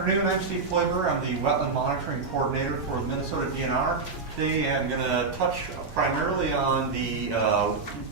afternoon. I'm Steve Floiber. I'm the Wetland Monitoring Coordinator for the Minnesota DNR. Today I'm going to touch primarily on the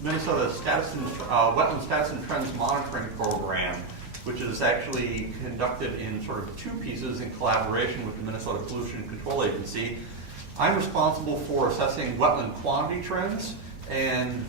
Minnesota Wetland Status and Trends Monitoring Program, which is actually conducted in sort of two pieces in collaboration with the Minnesota Pollution Control Agency. I'm responsible for assessing wetland quantity trends, and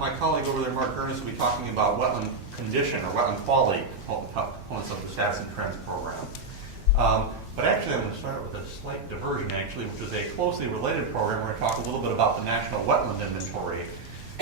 my colleague over there, Mark Ernest, will be talking about wetland condition or wetland quality components of the Status and Trends program. But actually, I'm going to start with a slight diversion, actually, which is a closely related program. We're going to talk a little bit about the National Wetland Inventory,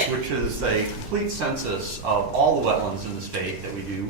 which is a complete census of all the wetlands in the state that we do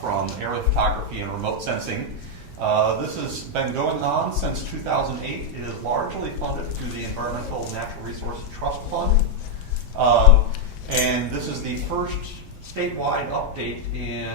from aerial photography and remote sensing. This has been going on since 2008. It is largely funded through the Environmental Natural Resources Trust Fund. And this is the first statewide update in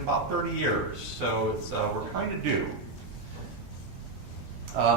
about 30 years. So it's we're kind of due.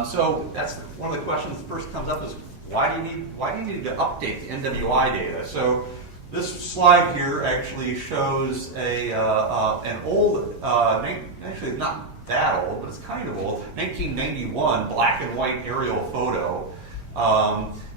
So that's one of the questions that first comes up is why do you need to update the NWI data? So this slide here actually shows an old, actually not that old, but it's kind of old, 1991 black and white aerial photo.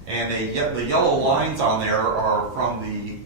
And the yellow lines on there are from the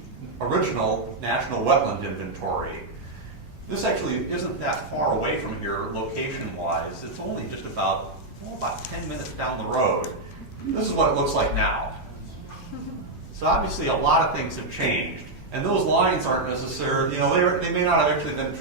original National Wetland Inventory. This actually isn't that far away from here location-wise. It's only just about 10 minutes down the road. This is what it looks like now. So obviously a lot of things have changed. And those lines aren't necessarily, they may not have actually been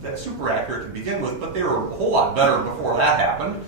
that super accurate to begin with, but they were a whole lot better before that happened.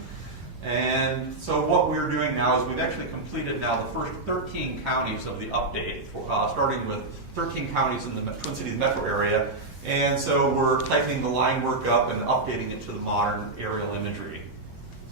And so what we're doing now is we've actually completed now the first 13 counties of the update, starting with 13 counties in the Twin Cities metro area. And so we're tightening the line work up and updating it to the modern aerial imagery.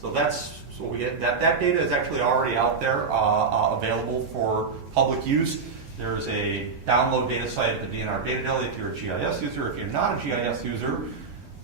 So that's what we get. That data is actually already out there, available for public use. There's a download data site at the DNR Data Deli if you're a GIS user. If you're not a GIS user,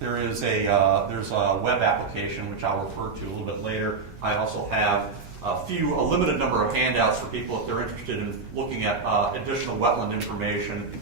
there's a web application which I'll refer to a little bit later. I also have a limited number of handouts for people if they're interested in looking at additional wetland information.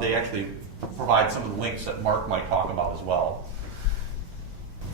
They actually provide some of the links that Mark might talk about as well.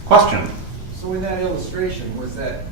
Question? So in that illustration, was the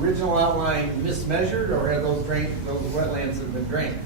original outline mismeasured, or had those wetlands have been drained?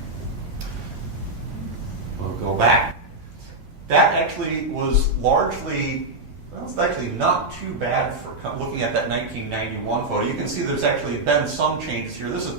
We'll go back. That actually was largely, it's actually not too bad for looking at that 1991 photo. You can see there's actually been some changes here. There's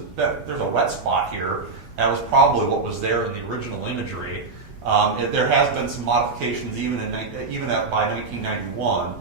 a wet spot here. That was probably what was there in the original imagery. There has been some modifications even by 1991.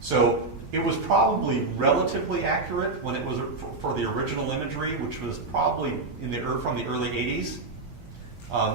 So it was probably relatively accurate when it was for the original imagery, which was probably from the early 80s.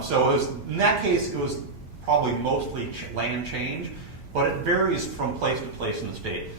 So it was, in that case, it was probably mostly land change, but it varies from place to place in the state.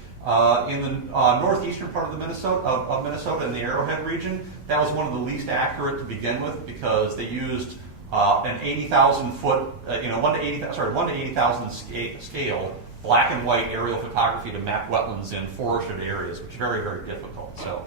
In the northeastern part of Minnesota, in the Arrowhead region, that was one of the least accurate to begin with because they used an 80,000 foot, 1 to 80,000 scale black and white aerial photography to map wetlands in forested areas, which is very, very difficult. So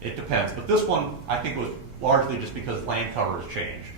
it depends. But this one, I think, was largely just because land cover has changed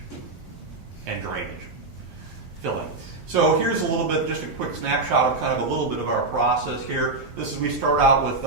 and drainage, filling. So here's a little bit, just a quick snapshot of kind of a little bit of our process here. We start out with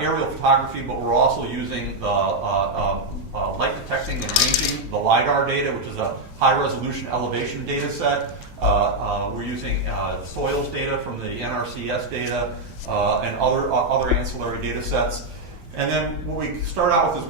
aerial photography, but we're also using the light detecting and ranging, the LiDAR data, which is a high-resolution elevation data set. We're using soils data from the NRCS data and other ancillary data sets. And then what we start out with is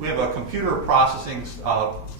we have a computer processing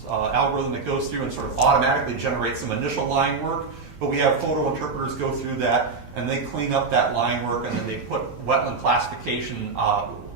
algorithm that goes through and sort of automatically generates some initial line work. But we have photo interpreters go through that and they clean up that line work and then they put wetland classification.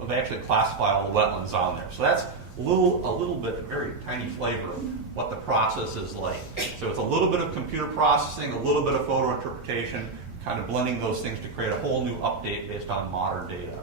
They actually classify all the wetlands on there. So that's a little bit, very tiny flavor of what the process is like. So it's a little bit of computer processing, a little bit of photo interpretation, kind of blending those things to create a whole new update based on modern data.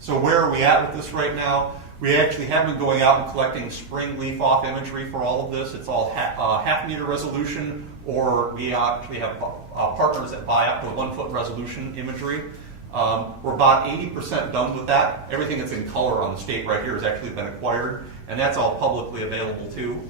So where are we at with this right now? We actually have been going out and collecting spring leaf-off imagery for all of this. It's all half-meter resolution, or we actually have partners that buy up to 1 foot resolution imagery. We're about 80% done with that. Everything that's in color on the state right here has actually been acquired, and that's all publicly available too.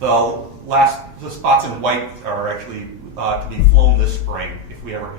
The spots in white are actually to be flown this spring if we ever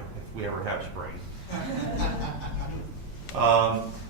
have spring.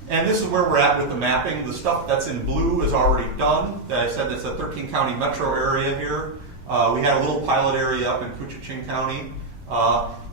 And this is where we're at with the mapping. The stuff that's in blue is already done. I said it's a 13 county metro area here. We had a little pilot area up in Koochiching County.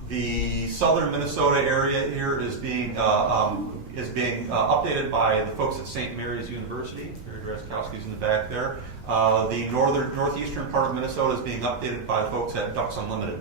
The southern Minnesota area here is being updated by the folks at St. Mary's University. Mary Drazkowski's in the back there. The northeastern part of Minnesota is being updated by the folks at Ducks Unlimited.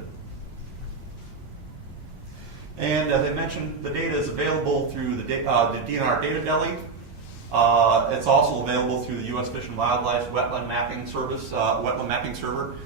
And as I mentioned, the data is available through the DNR Data Deli. It's also available through the U.S. Fish and Wildlife Wetland Mapping Service, Wetland Mapping Server.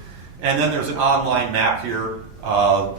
And then there's an online map here.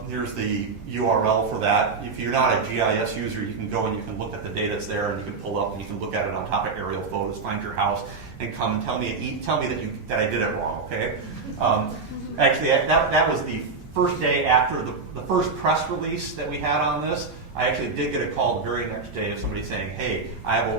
Here's the URL for that. If you're not a GIS user, you can go and you can look at the data that's there, and you can pull up and you can look at it on top of aerial photos, find your house, and come and tell me that I did it wrong. Okay. Actually, that was the first day after the first press release that we had on this. I actually did get a call the very next day of somebody saying, "Hey, you have a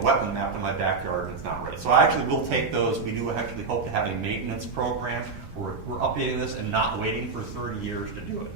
wetland map in my backyard and it's not right." So I actually will take those. We do actually hope to have a maintenance program where we're updating this and not waiting for 30 years to do it.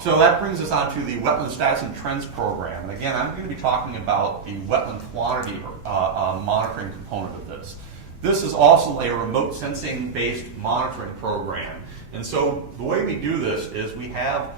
So that brings us on to the Wetland Status and Trends program. Again, I'm going to be talking about the wetland quantity monitoring component of this. This is also a remote sensing-based monitoring program. And so the way we do this is we have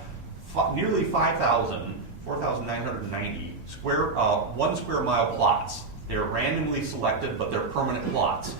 nearly 4,990 1 square mile plots. They're randomly selected, but they're permanent plots.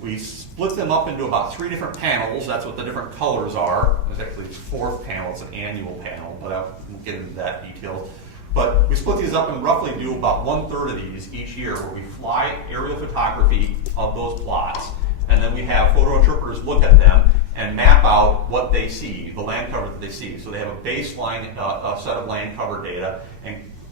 We split them up into about 3 different panels. That's what the different colors are. There's actually a 4th panel. It's an annual panel, but I won't get into that detail. But we split these up and roughly do about 1/3 of these each year, where we fly aerial photography of those plots, and then we have photo interpreters look at them and map out what they see, the land cover that they see. So they have a baseline set of land cover data and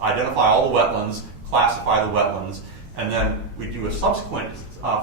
identify all the wetlands, classify the wetlands, and then we do a subsequent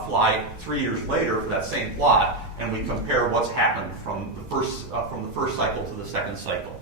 fly 3 years later for that same plot, and we compare what's happened from the first cycle to the second cycle.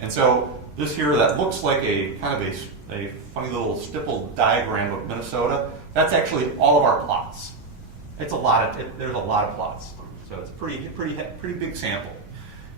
And so this here, that looks like a kind of a funny little stippled diagram of Minnesota. That's actually all of our plots. There's a lot of plots. So it's a pretty big sample.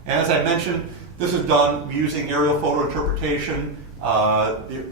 And as I mentioned, this is done using aerial photo interpretation. Let me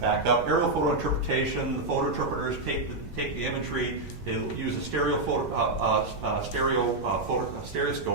back up. Aerial photo interpretation. The photo interpreters take the imagery. They use a stereoscope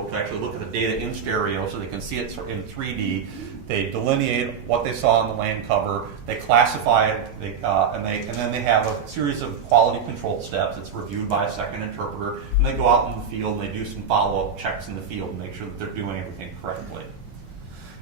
to actually look at the data in stereo, so they can see it in 3D. They delineate what they saw on the land cover. They classify it, and then they have a series of quality control steps. It's reviewed by a second interpreter, and they go out in the field and they do some follow-up checks in the field and make sure that they're doing everything correctly.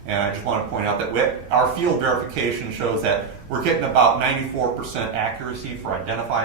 And I just want to point out that our field verification shows that we're getting about 94% accuracy for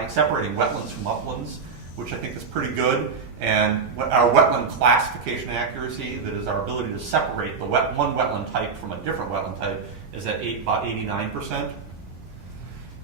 separating wetlands from uplands, which I think is pretty good. And our wetland classification accuracy, that is our ability to separate one wetland type from a different wetland type, is at about 89%.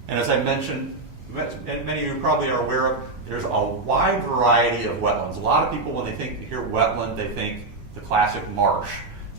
And as I mentioned, and many of you probably are aware of, there's a wide variety of wetlands. A lot of people, when they hear wetland, they think the classic marsh.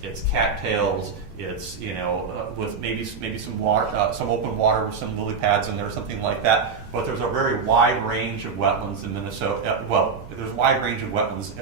It's cattails. It's with maybe some water, some open water with some lily pads in there, something like that. But there's a very wide range of wetlands in Minnesota. There's a wide range of wetlands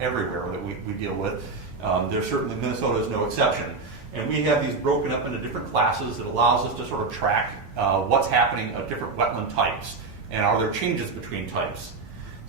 everywhere that we deal with. Minnesota is no exception. And we have these broken up into different classes that allows us to sort of track what's happening at different wetland types, and are there changes between types.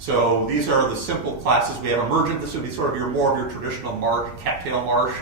So these are the simple classes. We have emergent. This would be sort of more of your traditional marsh, cattail marsh.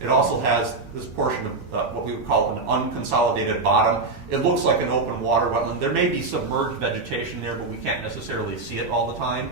It also has this portion of what we would call an unconsolidated bottom. It looks like an open water wetland. There may be submerged vegetation there, but we can't necessarily see it all the time.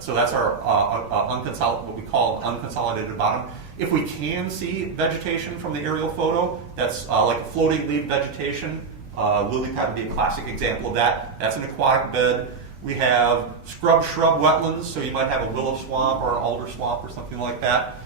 So that's our what we call an unconsolidated bottom. If we can see vegetation from the aerial photo, that's like a floating leaf vegetation. Lily pad would be a classic example of that. That's an aquatic bed. We have shrub wetlands, so you might have a willow swamp or an alder swamp or something like that.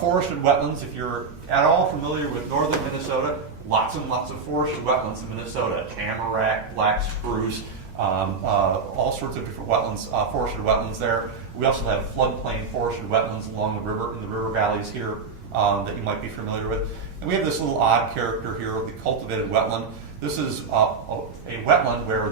Forested wetlands, if you're at all familiar with northern Minnesota, lots and lots of forested wetlands in Minnesota. Tamarack, black spruce, all sorts of different wetlands, forested wetlands there. We also have floodplain forested wetlands along the river, in the river valleys here that you might be familiar with. And we have this little odd character here of the cultivated wetland. This is a wetland where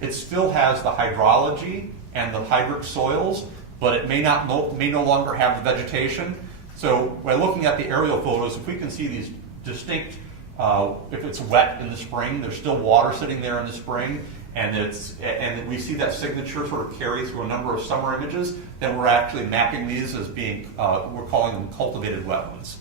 it still has the hydrology and the hydric soils, but it may no longer have the vegetation. So by looking at the aerial photos, if we can see these distinct, if it's wet in the spring, there's still water sitting there in the spring, and we see that signature sort of carry through a number of summer images, then we're actually mapping these as being, we're calling them cultivated wetlands.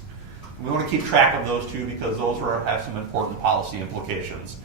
We want to keep track of those too because those have some important policy implications.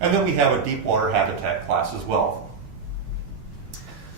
And then we have a deep water habitat class as well.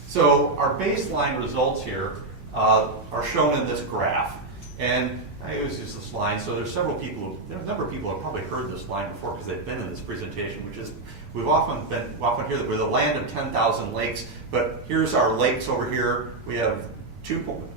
So our baseline results here are shown in this graph. And I always use this line, so there's a number of people who have probably heard this line before because they've been in this presentation, which is, we often hear that we're the land of 10,000 lakes, but here's our lakes over here. We have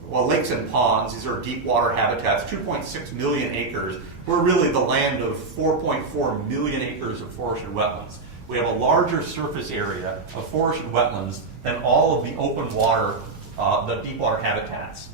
lakes and ponds, these are deep water habitats, 2.6 million acres. We're really the land of 4.4 million acres of forested wetlands. We have a larger surface area of forested wetlands than all of the open water, the deep water habitats.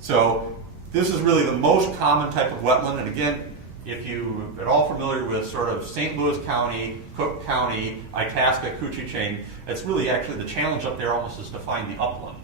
So this is really the most common type of wetland, and again, if you're at all familiar with sort of St. Louis County, Cook County, Itasca, Couchiching, it's really actually the challenge up there almost is to find the upland.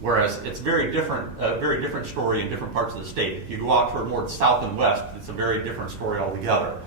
Whereas it's a very different story in different parts of the state. If you go out toward more south and west, it's a very different story altogether.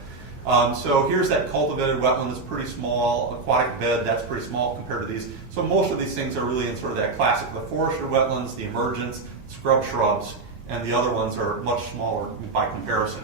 So here's that cultivated wetland that's pretty small, aquatic bed, that's pretty small compared to these. So most of these things are really in sort of that classic, the forested wetlands, the emergence, scrub shrubs, and the other ones are much smaller by comparison.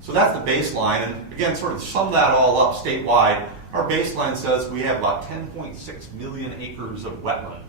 So that's the baseline, and again, sort of sum that all up statewide, our baseline says we have about 10.6 million acres of wetland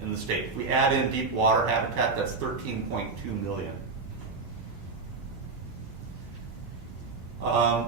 in the state. If we add in deep water habitat, that's 13.2 million.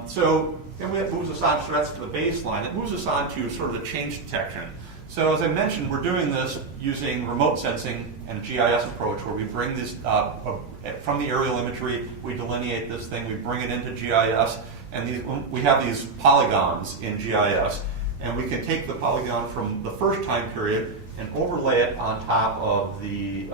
So then it moves us on, so that's the baseline. It moves us on to sort of the change detection. So as I mentioned, we're doing this using remote sensing and a GIS approach where we bring this from the aerial imagery, we delineate this thing, we bring it into GIS, and we have these polygons in GIS, and we can take the polygon from the first time period and overlay it on top of the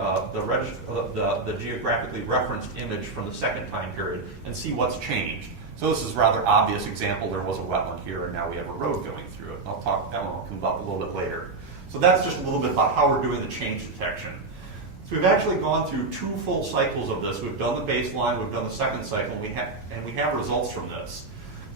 geographically referenced image from the second time period and see what's changed. So this is a rather obvious example. There was a wetland here, and now we have a road going through it. I'll talk, that one will come up a little bit later. So that's just a little bit about how we're doing the change detection. So we've actually gone through 2 full cycles of this. We've done the baseline, we've done the second cycle, and we have results from this.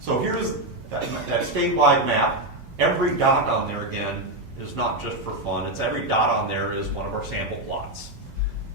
So here's that statewide map. Every dot on there, again, is not just for fun. It's every dot on there is one of our sample plots.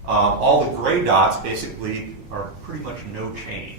All the gray dots basically are pretty much no change.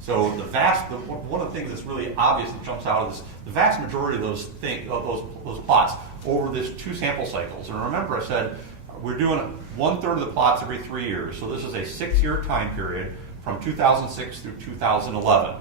So one of the things that's really obvious that jumps out of this, the vast majority of those plots over this 2 sample cycles. And remember, I said we're doing 1/3 of the plots every 3 years. So this is a 6-year time period from 2006 through 2011.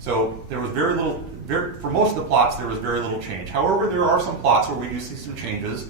So there was for most of the plots, there was very little change. However, there are some plots where we do see some changes.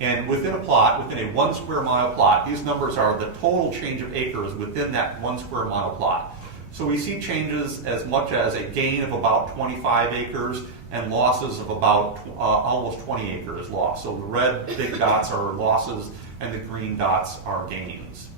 And within a plot, within a 1 square mile plot, these numbers are the total change of acres within that 1 square mile plot. So we see changes as much as a gain of about 25 acres and losses of about almost 20 acres lost. So the red big dots are losses and the green dots are gains.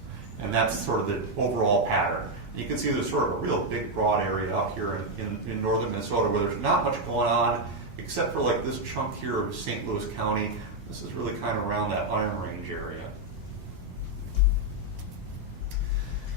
And that's sort of the overall pattern. You can see there's sort of a real big broad area up here in northern Minnesota where there's not much going on except for like this chunk here of St. Louis County. This is really kind of around that Iron Range area.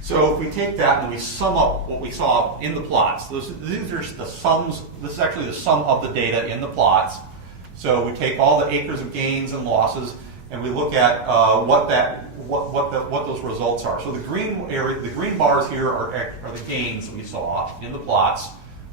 So if we take that and we sum up what we saw in the plots, these are the sums. This is actually the sum of the data in the plots. So we take all the acres of gains and losses, and we look at what those results are. So the green bars here are the gains we saw in the plots,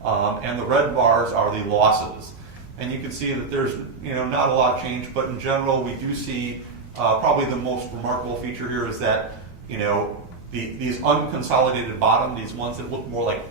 and the red bars are the losses. And you can see that there's not a lot of change, but in general we do see probably the most remarkable feature here is that these unconsolidated bottom, these ones that look more like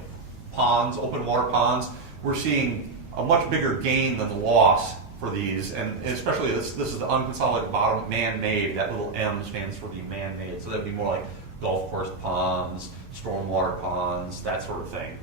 ponds, open water ponds, we're seeing a much bigger gain than the loss for these, and especially this is the unconsolidated bottom, man-made. That little M stands for the man-made, so that'd be more like golf course ponds, stormwater ponds, that sort of thing.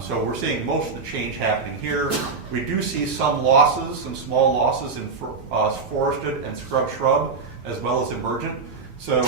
So we're seeing most of the change happening here. We do see some losses, some small losses in forested and scrub shrub, as well as emergent. So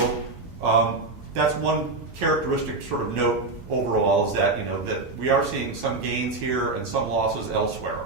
that's one characteristic sort of note overall is that that we are seeing some gains here and some losses elsewhere.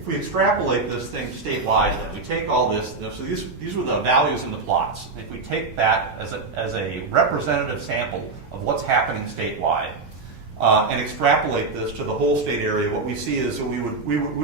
if we extrapolate this thing statewide, then we take all this, so these were the values in the plots. If we take that as a representative sample of what's happening statewide, and extrapolate this to the whole state area, what we see is that we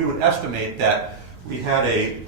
would estimate that we had a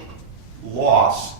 loss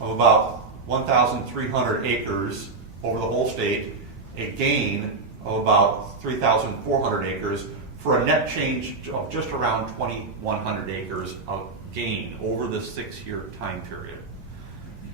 of about 1,300 acres over the whole state, a gain of about 3,400 acres, for a net change of just around 2,100 acres of gain over this 6-year time period.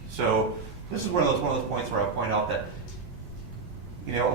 So this is one of those points where I point out that, you know,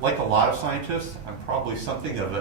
like a lot of scientists, I'm probably something of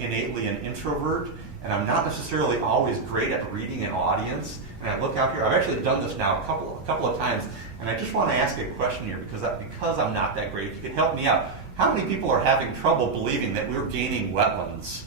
innately an introvert, and I'm not necessarily always great at reading an audience. And I look out here, I've actually done this now a couple of times, and I just want to ask a question here because I'm not that great. If you could help me out, how many people are having trouble believing that we're gaining wetlands?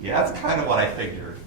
Yeah, that's kind of what I figured.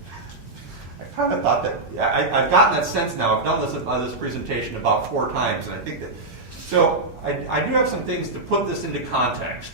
I kind of thought that, yeah, I've gotten that sense now. I've done this presentation about 4 times, and I think that, so I do have some things to put this into context,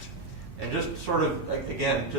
and just sort of, again,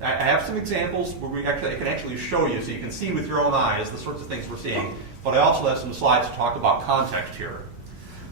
I have some examples where I can actually show you so you can see with your own eyes the sorts of things we're seeing, but I also have some slides to talk about context here.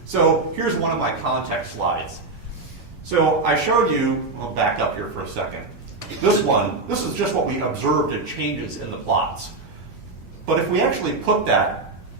So here's one of my context slides. So I showed you, I'll back up here for a second. This is just what we observed in changes in the plots. But if we actually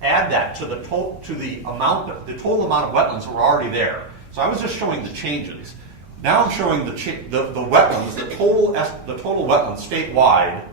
add that to the total amount of wetlands that were already there. So I was just showing the changes. Now I'm showing the wetlands, the total wetlands statewide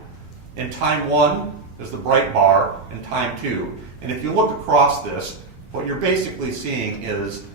in time 1 is the bright bar, in time 2. And if you look across this, what you're basically seeing is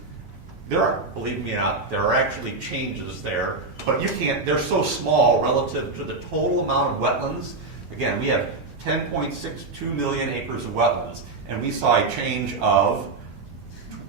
believe me or not, there are actually changes there, but they're so small relative to the total amount of wetlands. Again, we have 10.62 million acres of wetlands, and we saw a gain of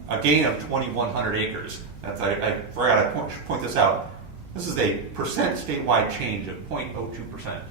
2,100 acres. I forgot to point this out. This is a percent statewide change of 0.02%.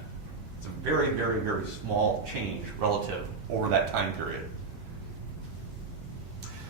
It's a very, very, very small change relative over that time period.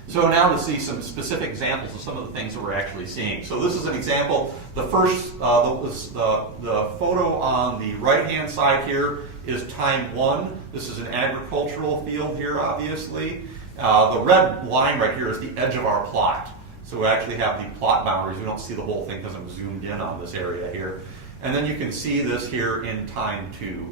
So now to see some specific examples of some of the things that we're actually seeing. So this is an example. The first, the photo on the right-hand side here is time 1. This is an agricultural field here, obviously. The red line right here is the edge of our plot. So we actually have the plot boundaries. We don't see the whole thing because I'm zoomed in on this area here. And then you can see this here in time 2,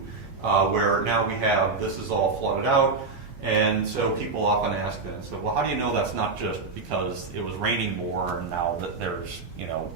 where now we have, this is all flooded out. And so people often ask, so well, how do you know that's not just because it was raining more and now that there's, you know,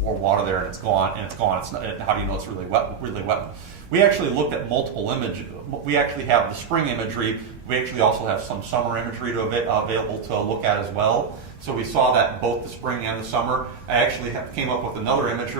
more water there and it's gone, It's not, how do you know it's really wet? We actually looked at multiple images. We actually have the spring imagery. We actually also have some summer imagery available to look at as well. So we saw that both the spring and the summer. I actually came up with another image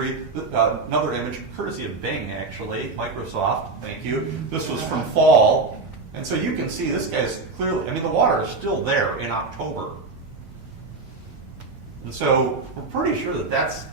courtesy of Bing, actually, Microsoft. Thank you. This was from fall. And so you can see this guy's clearly, I mean, the water is still there in October. And so we're pretty sure that that's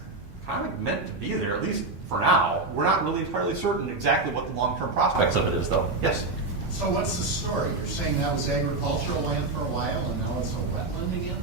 kind of meant to be there, at least for now. We're not really entirely certain exactly what the long-term prospects of it is, though. Yes? So what's the story? You're saying that was agricultural land for a while and now it's a wetland again?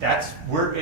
That's what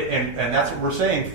we're saying.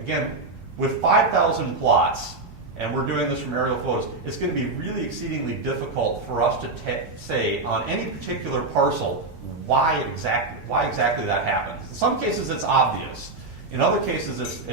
Again, with 5,000 plots, and we're doing this from aerial photos, it's going to be really exceedingly difficult for us to say on any particular parcel why exactly that happens. In some cases, it's obvious. In other cases, it's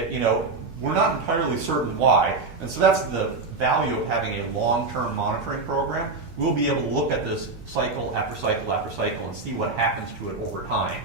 we're not entirely certain why. And so that's the value of having a long-term monitoring program. We'll be able to look at this cycle after cycle after cycle and see what happens to it over time.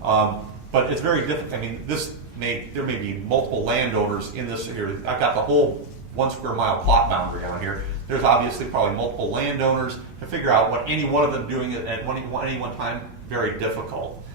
But it's very difficult. I mean, there may be multiple landowners in this area. I've got the whole 1 square mile plot boundary on here. There's obviously probably multiple landowners. To figure out what any one of them doing at any one time, very difficult.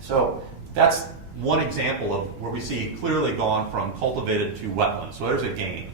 So that's one example of where we see clearly gone from cultivated to wetland. So there's a gain.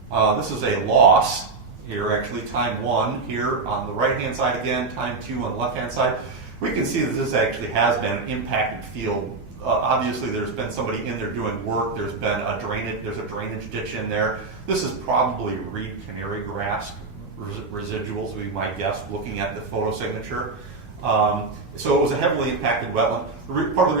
This is a loss here, actually, time 1 here on the right-hand side again, time 2 on the left-hand side. We can see that this actually has been an impacted field. Obviously, there's been somebody in there doing work. There's a drainage ditch in there. This is probably reed canary grass residuals, we might guess, looking at the photo signature. So it was a heavily impacted wetland. Part of the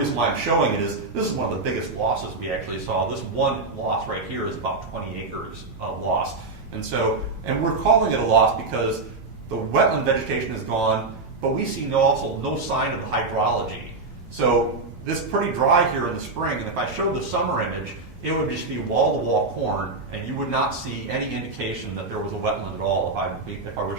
reason why I'm showing it is this is one of the biggest losses we actually saw. This one loss right here is about 20 acres of loss. And we're calling it a loss because the wetland vegetation is gone, but we see also no sign of the hydrology. So this is pretty dry here in the spring, and if I showed the summer image, it would just be wall-to-wall corn, and you would not see any indication that there was a wetland at all if I were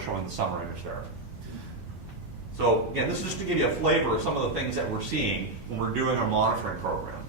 showing the summer image there. So again, this is just to give you a flavor of some of the things that we're seeing when we're doing our monitoring program.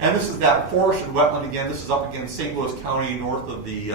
And this is that forested wetland again. This is up against St. Louis County, north of the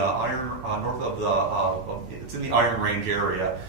it's in the Iron Range area.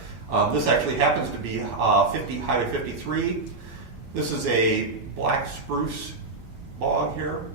This actually happens to be Highway 53. This is a black spruce bog here.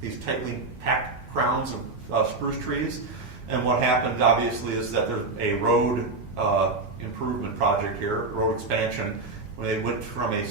These tightly packed crowns of spruce trees. And what happened, obviously, is that there's a road improvement project here, road expansion, where they went from a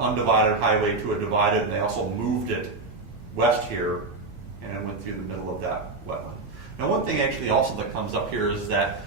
undivided highway to a divided, and they also moved it west here, and it went through the middle of that wetland. Now, one thing actually also that comes up here is that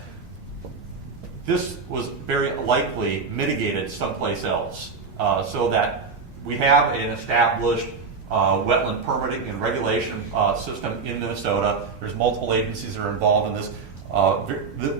this was very likely mitigated someplace else, so that we have an established wetland permitting and regulation system in Minnesota. There's multiple agencies that are involved in this.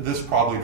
This probably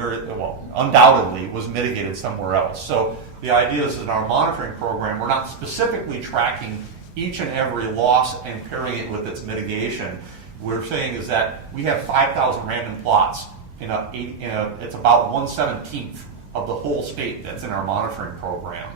undoubtedly was mitigated somewhere else. So the idea is in our monitoring program, we're not specifically tracking each and every loss and pairing it with its mitigation. We're saying is that we have 5,000 random plots it's about 1/17 of the whole state that's in our monitoring program.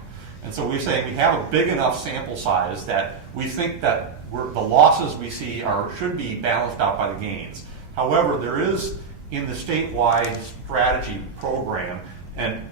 And so we're saying we have a big enough sample size that we think that the losses we see should be balanced out by the gains. However, there is in the statewide strategy program an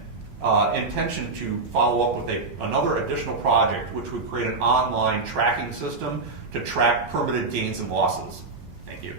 intention to follow up with another additional project which would create an online tracking system to track permitted gains and losses. Thank you.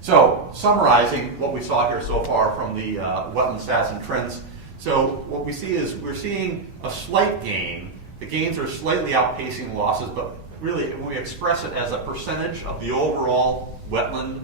So, summarizing what we saw here so far from the wetland stats and trends. So what we see is we're seeing a slight gain. The gains are slightly outpacing losses, but really when we express it as a percentage of the overall wetland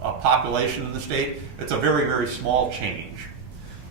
population in the state, it's a very, very small change.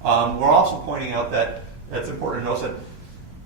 We're also pointing out that it's important to note that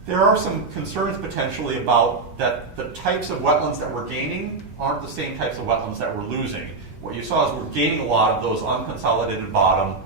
there are some concerns potentially about that the types of wetlands that we're gaining aren't the same types of wetlands that we're losing. What you saw is we're gaining a lot of those unconsolidated bottom,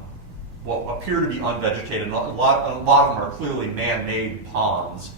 what appear to be unvegetated, and a lot of them are clearly man-made ponds.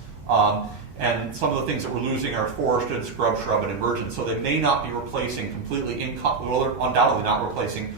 And some of the things that we're losing are forested, scrub, shrub, and emergent. So they may not be replacing completely well, they're undoubtedly not replacing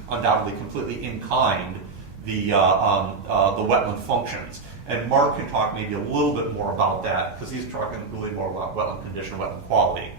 completely in kind the wetland functions. And Mark can talk maybe a little bit more about that because he's talking really more about wetland condition, wetland quality.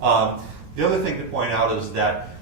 The other thing to point out is that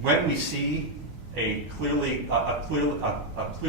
when we see a clear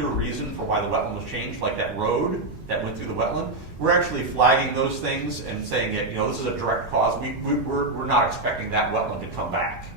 reason for why the wetland was changed, like that road that went through the wetland, we're actually flagging those things and saying that this is a direct cause. We're not expecting that wetland to come back.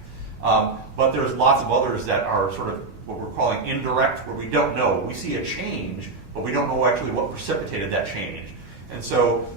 But there's lots of others that are sort of what we're calling indirect, where we don't know. We see a change, but we don't know actually what precipitated that change. And so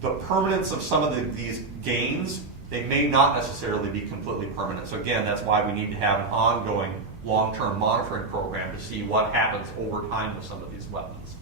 the permanence of some of these gains, they may not necessarily be completely permanent. So again, that's why we need to have an ongoing long-term monitoring program to see what happens over time with some of these wetlands.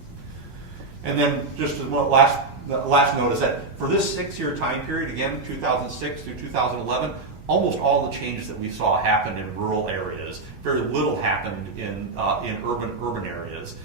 And then just the last note is that for this 6-year time period, again, 2006 through 2011, almost all the changes that we saw happened in rural areas. Very little happened in urban areas.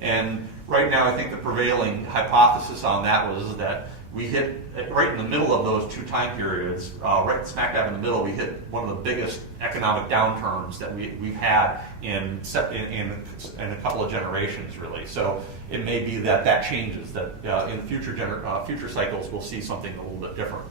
And right now, I think the prevailing hypothesis on that was that we hit, right in the middle of those two time periods, right smack dab in the middle, we hit one of the biggest economic downturns that we've had in a couple of generations, really. So it may be that changes, that in future cycles we'll see something a little bit different.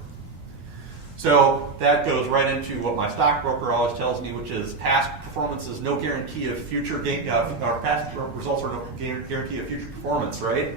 So that goes right into what my stockbroker always tells me, which is past performance is no guarantee of future gain, or past results are no guarantee of future performance, right?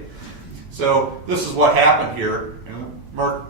So this is what happened here, and mark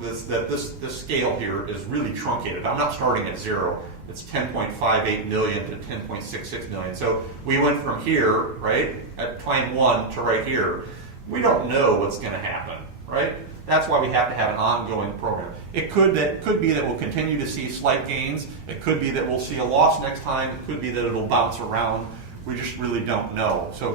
this scale here is really truncated. I'm not starting at 0. It's 10.58 million to 10.66 million. So we went from here, right, at time 1 to right here. We don't know what's going to happen, right? That's why we have to have an ongoing program. It could be that we'll continue to see slight gains. It could be that we'll see a loss next time. It could be that it'll bounce around. We just really don't know. So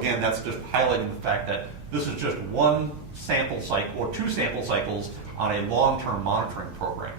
again, that's just highlighting the fact that this is just one sample cycle or two sample cycles on a long-term monitoring program.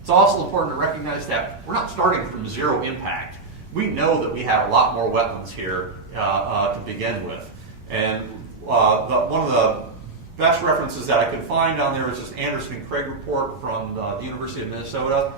It's also important to recognize that we're not starting from zero impact. We know that we have a lot more wetlands here to begin with. And one of the best references that I could find on there is this Anderson and Craig report from the University of Minnesota.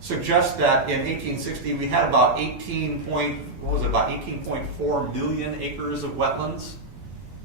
Suggests that in 1860 we had about 18.4 million acres of wetlands.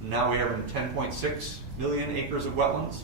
Now we have 10.6 million acres of wetlands.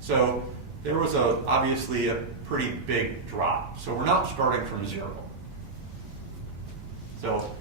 So there was obviously a pretty big drop. So we're not starting from zero. So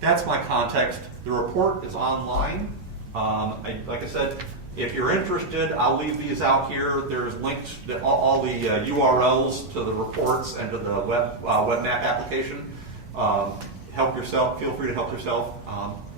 that's my context. The report is online. Like I said, if you're interested, I'll leave these out here. There's links to all the URLs to the reports and to the web map application. Help yourself. Feel free to help yourself.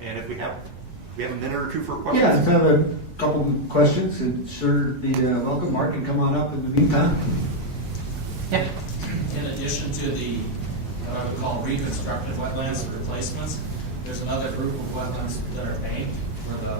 And if we have a minute or two for questions. Yeah, if I have a couple of questions, it'd sure be welcome. Mark can come on up in the meantime. Yeah. In addition to the what I would call reconstructed wetlands replacements, there's another group of wetlands that are banked where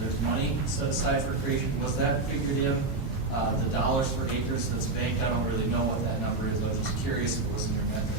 there's money set aside for creation. Was that figured in the dollars for acres that's banked? I don't really know what that number is. I was just curious if it was in your metric.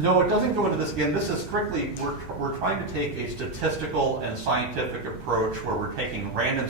No, it doesn't go into this. Again, this is strictly, we're trying to take a statistical and scientific approach where we're taking a random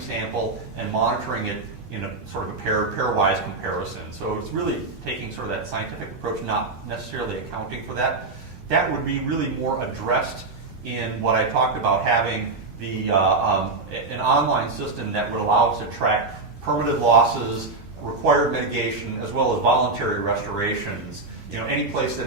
sample and monitoring it in a sort of a pairwise comparison. So it's really taking sort of that scientific approach, not necessarily accounting for that. That would be really more addressed in what I talked about, having an online system that would allow us to track permitted losses, required mitigation, as well as voluntary restorations. Any place that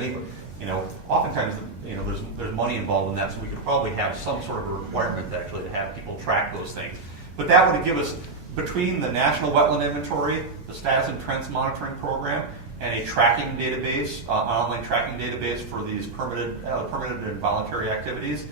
oftentimes, there's money involved in that, so we could probably have some sort of a requirement actually to have people track those things. But that would give us, between the National Wetland Inventory, the Stats and Trends Monitoring Program, and a tracking database, an online tracking database for these permitted and voluntary activities,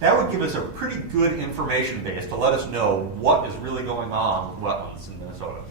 that would give us a pretty good information base to let us know what is really going on with wetlands in Minnesota.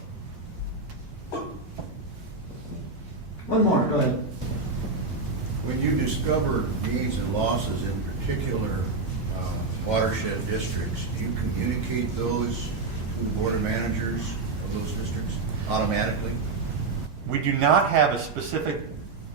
One more, go ahead. When you discover needs and losses in particular watershed districts, do you communicate those to the board of managers of those districts automatically? We do not have a specific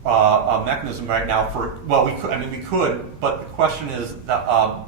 mechanism right now for, well, we could, but the question is, the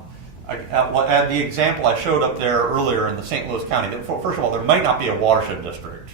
example I showed up there earlier in the St. Louis County, first of all, there might not be a watershed district.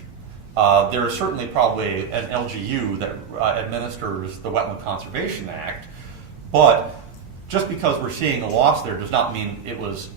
There is certainly probably an LGU that administers the Wetland Conservation Act, but just because we're seeing a loss there does not mean it was,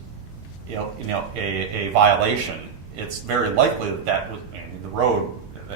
a violation. It's very likely that was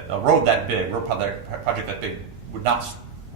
a road that big, project that big would not,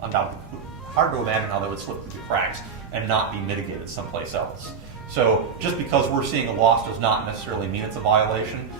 undoubtedly, hard to imagine how that would slip through the cracks and not be mitigated someplace else. So just because we're seeing a loss does not necessarily mean it's a violation.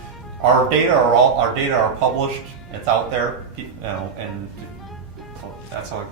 Our data are published. It's out there, and so that's how.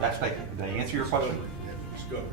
Did I answer your question? Discovery.